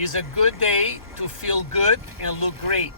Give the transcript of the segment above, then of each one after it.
is a good day to feel good and look great.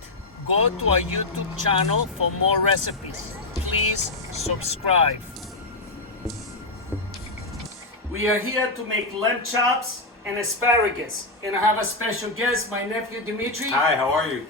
Go to our YouTube channel for more recipes. Please subscribe. We are here to make lamb chops and asparagus. And I have a special guest, my nephew Dimitri. Hi, how are you?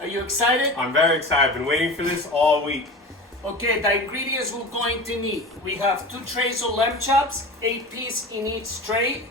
Are you excited? I'm very excited. I've been waiting for this all week. Okay, the ingredients we're going to need. We have 2 trays of lamb chops, 8 pieces in each tray.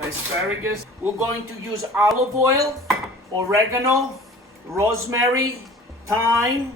Asparagus. We're going to use olive oil, oregano, rosemary, thyme,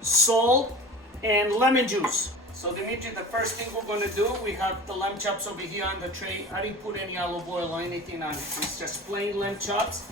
salt, and lemon juice. So Dimitri, the first thing we're going to do, we have the lamb chops over here on the tray. I didn't put any olive oil or anything on it. It's just plain lamb chops.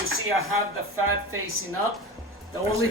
You see I have the fat facing up. The only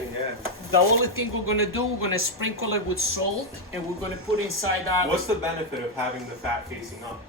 thing we're going to do, we're going to sprinkle it with salt and we're going to put inside our... What's the benefit of having the fat facing up?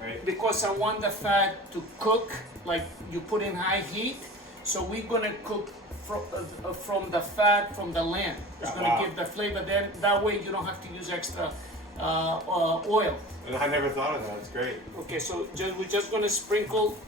Right? Because I want the fat to cook like you put in high heat. So we're going to cook from the fat from the lamb. It's going to give the flavor. Then that way you don't have to use extra oil. And I never thought of that. It's great. Okay, so we're just going to sprinkle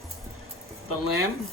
the lamb.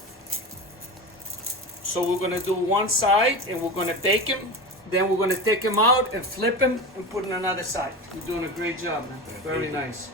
So we're going to do one side and we're going to bake him. Then we're going to take him out and flip him and put him on another side. You're doing a great job, man. Very nice.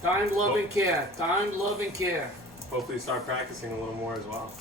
Time, love, and care. Time, love, and care. Hopefully start practicing a little more as well.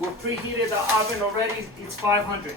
We preheated the oven already. It's 500.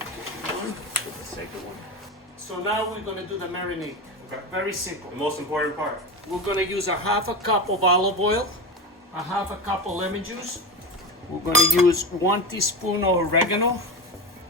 The second one. So now we're going to do the marinade. Okay. Very simple. The most important part. We're going to use a half a cup of olive oil, a half a cup of lemon juice. We're going to use 1 teaspoon of oregano,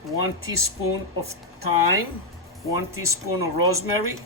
1 teaspoon of thyme, 1 teaspoon of rosemary.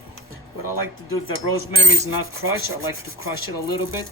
What I like to do, if the rosemary is not crushed, I like to crush it a little bit.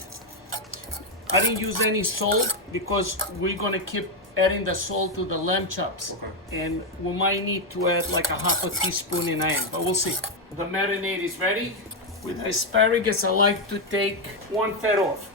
I didn't use any salt because we're going to keep adding the salt to the lamb chops. Okay. And we might need to add like a half a teaspoon in the end, but we'll see. The marinade is ready. With the asparagus, I like to take 1/3 off.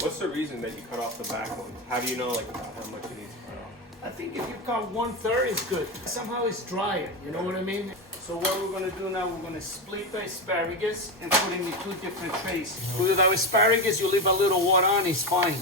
What's the reason that you cut off the back one? How do you know about how much it needs to cut off? I think if you cut 1/3 is good. Somehow it's drier, you know what I mean? So what we're going to do now, we're going to split the asparagus and put it in 2 different trays. With the asparagus, you leave a little water on, it's fine.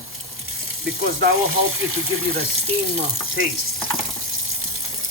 Because that will help you to give you the steam taste.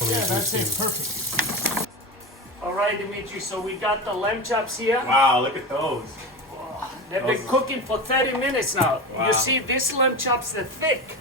Yeah, that's it, perfect. All right, Dimitri, so we got the lamb chops here. Wow, look at those. They've been cooking for 30 minutes now. Wow. You see, these lamb chops are thick.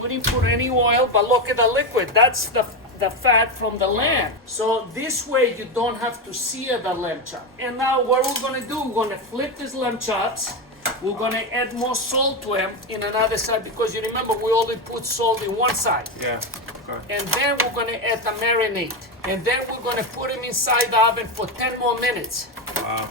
We didn't put any oil, but look at the liquid. That's the fat from the lamb. So this way you don't have to sear the lamb chop. And now what we're going to do, we're going to flip these lamb chops. We're going to add more salt to them in another side because you remember we only put salt in one side. Yeah. Okay. And then we're going to add the marinade. And then we're going to put them inside the oven for 10 more minutes. Wow.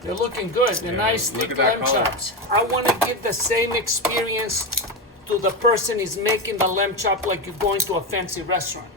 They're looking good. They're nice thick lamb chops. I want to give the same experience to the person who's making the lamb chop like you're going to a fancy restaurant.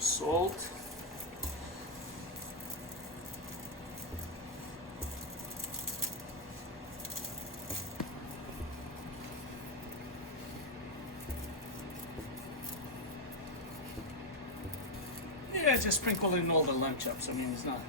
Salt. Yeah, just sprinkle in all the lamb chops. I mean, it's not.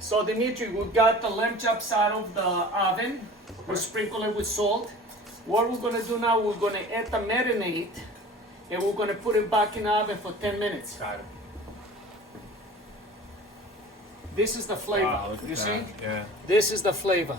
So Dimitri, we got the lamb chops out of the oven. We sprinkle it with salt. What we're going to do now, we're going to add the marinade and we're going to put it back in the oven for 10 minutes. Got it. This is the flavor. Wow, look at you that. see? Yeah. This is the flavor.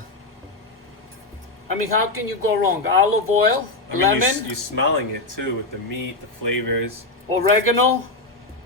I mean, how can you go wrong? Olive oil, lemon, You're smelling it too with the meat, the flavors. oregano,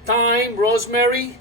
thyme, rosemary.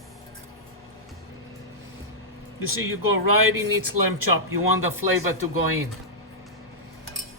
You see, you go right in each lamb chop. You want the flavor to go in.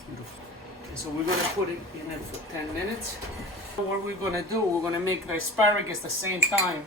Beautiful. Okay, so we're going to put it in there for 10 minutes. What we're going to do, we're going to make the asparagus the same time.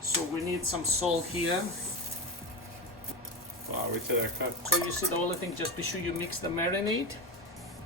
So we need some salt here. Wow, right to that cut. So you see the only thing, just be sure you mix the marinade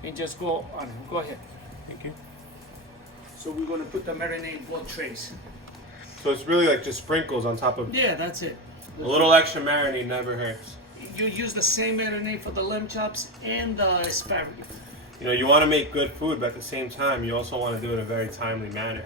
and just go on it. Go ahead. Thank you. So we're going to put the marinade both trays. So it's really like just sprinkles on top of... Yeah, that's it. A little extra marinade never hurts. You use the same marinade for the lamb chops and the asparagus. You know, you want to make good food, but at the same time, you also want to do it in a very timely manner.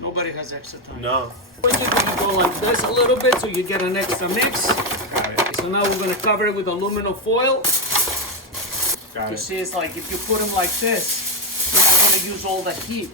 Nobody has extra time. No. What you do, you go like this a little bit so you get an extra mix. Got it. So now we're going to cover it with aluminum foil. Got You it. see, it's like if you put them like this, you're not gonna use all the heat.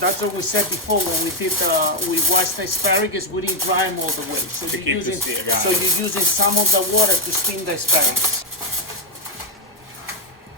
That's what we said before when we washed the asparagus, we didn't dry them all the way. So To you're keep the using, steam, got so it. you're using some of the water to steam the asparagus.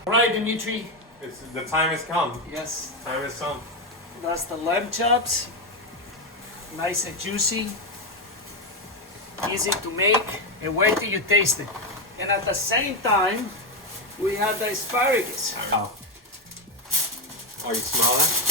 All right, Dimitri. The time has come. Yes, Time has come. that's the lamb chops. Nice and juicy, easy to make, and wait till you taste it. And at the same time, we have the asparagus. Wow. Oh, you smell that?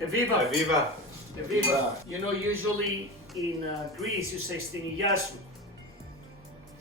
Eviva. Viva. Eviva. You know, usually in Greece you say stiniyasu.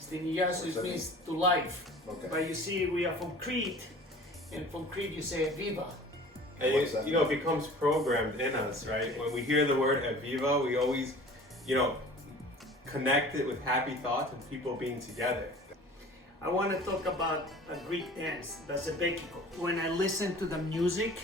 Stiniyasu means to life. Okay. But you see, we are from Crete, and from Crete you say Eviva. And What's that you know, it becomes programmed in us, right? When we hear the word Aviva, we always, you know, connect it with happy thoughts and people being together. I want to talk about a Greek dance, the Zebekiko. When I listen to the music,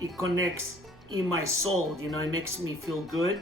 it connects in my soul, you know, it makes me feel good.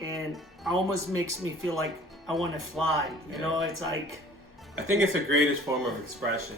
And almost makes me feel like I want to fly, you know, it's like... I think it's the greatest form of expression,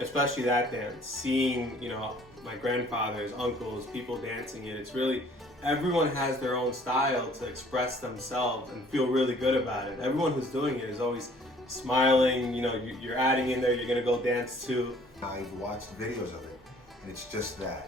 especially that dance. Seeing, you know, my grandfathers, uncles, people dancing it. It's really, everyone has their own style to express themselves and feel really good about it. Everyone who's doing it is always smiling, you know, you're adding in there, you're gonna go dance too. I've watched videos of it, and it's just that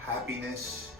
happiness,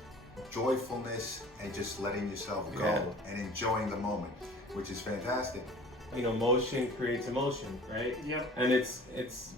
joyfulness, and just letting yourself go Yeah. and enjoying the moment, which is fantastic. You know, motion creates emotion, right? Yep. And it's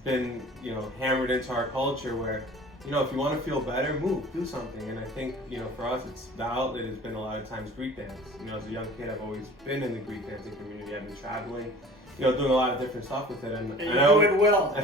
been, you know, hammered into our culture where, you know, if you want to feel better, move, do something. And I think, you know, for us, it's the outlet has been a lot of times Greek dance. You know, as a young kid, I've always been in the Greek dancing community. I've been traveling, you know, doing a lot of different stuff with it. And And I you know- do it well.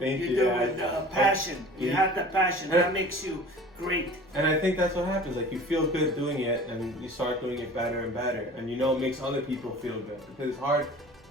Thank You you. do yeah. it with passion. You Yeah. have the passion. That makes you great. And I think that's what happens. Like, you feel good doing it, and you start doing it better and better. And you know, it makes other people feel good. Because it's hard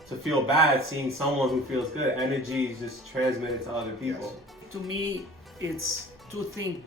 to feel bad seeing someone who feels good. Energy is just transmitted to other people. To me, it's two things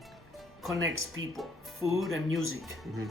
connects people: food and music.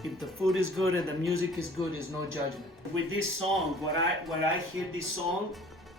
If the food is good and the music is good, there's no judgment. With this song, when I hear this song,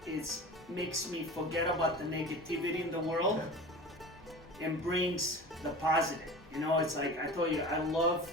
it makes me forget about the negativity in the world and brings the positive. You know, it's like I told you, I love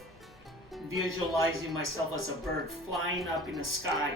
visualizing myself as a bird flying up in the sky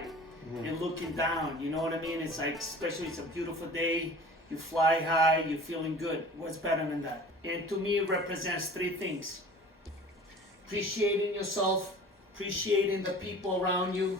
and looking down. You know what I mean? It's like, especially it's a beautiful day, you fly high, you're feeling good. What's better than that? And to me, it represents three things: appreciating yourself, appreciating the people around you,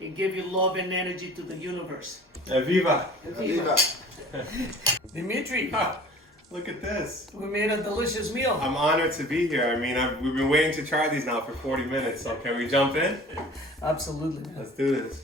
and give you love and energy to the universe. Viva! Viva. Dimitri, Look at this. we made a delicious meal. I'm honored to be here. I mean, we've been waiting to try these now for 40 minutes, so can we jump in? Absolutely. Let's do this.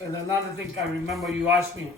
And another thing I remember you asked me,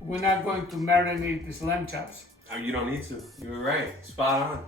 we're not going to marinate these lamb chops. You don't need to. You were right. Spot on.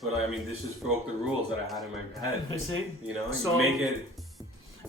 But I mean, this just broke the rules that I had in my head. You see? You know, So- you make it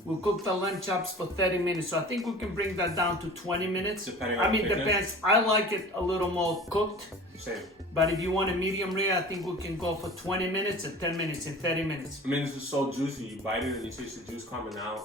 We'll cook the lamb chops for 30 minutes. So I think we can bring that down to 20 minutes. Depending I on mean, thickness. depends. I like it a little more cooked. same. But if you want a medium rare, I think we can go for 20 minutes and 10 minutes and 30 minutes. I mean, this is so juicy. You bite it and you taste the juice coming out.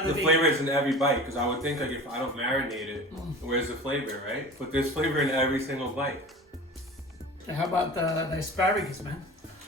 I The think- flavor is in every bite, because I would think like if I don't marinate it, where's the flavor, right? But there's flavor in every single bite. And how about the asparagus, man?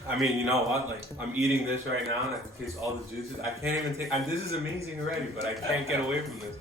I mean, you know what? Like, I'm eating this right now and I can taste all the juices. I can't even take. This is amazing already, but I can't get away from this.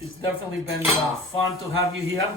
It's definitely been fun to have you here.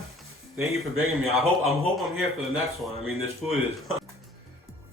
Thank you for bringing me. I hope I'm here for the next one. I mean, this food is.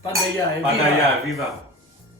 Pandaya, Pataya, viva.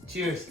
Cheers.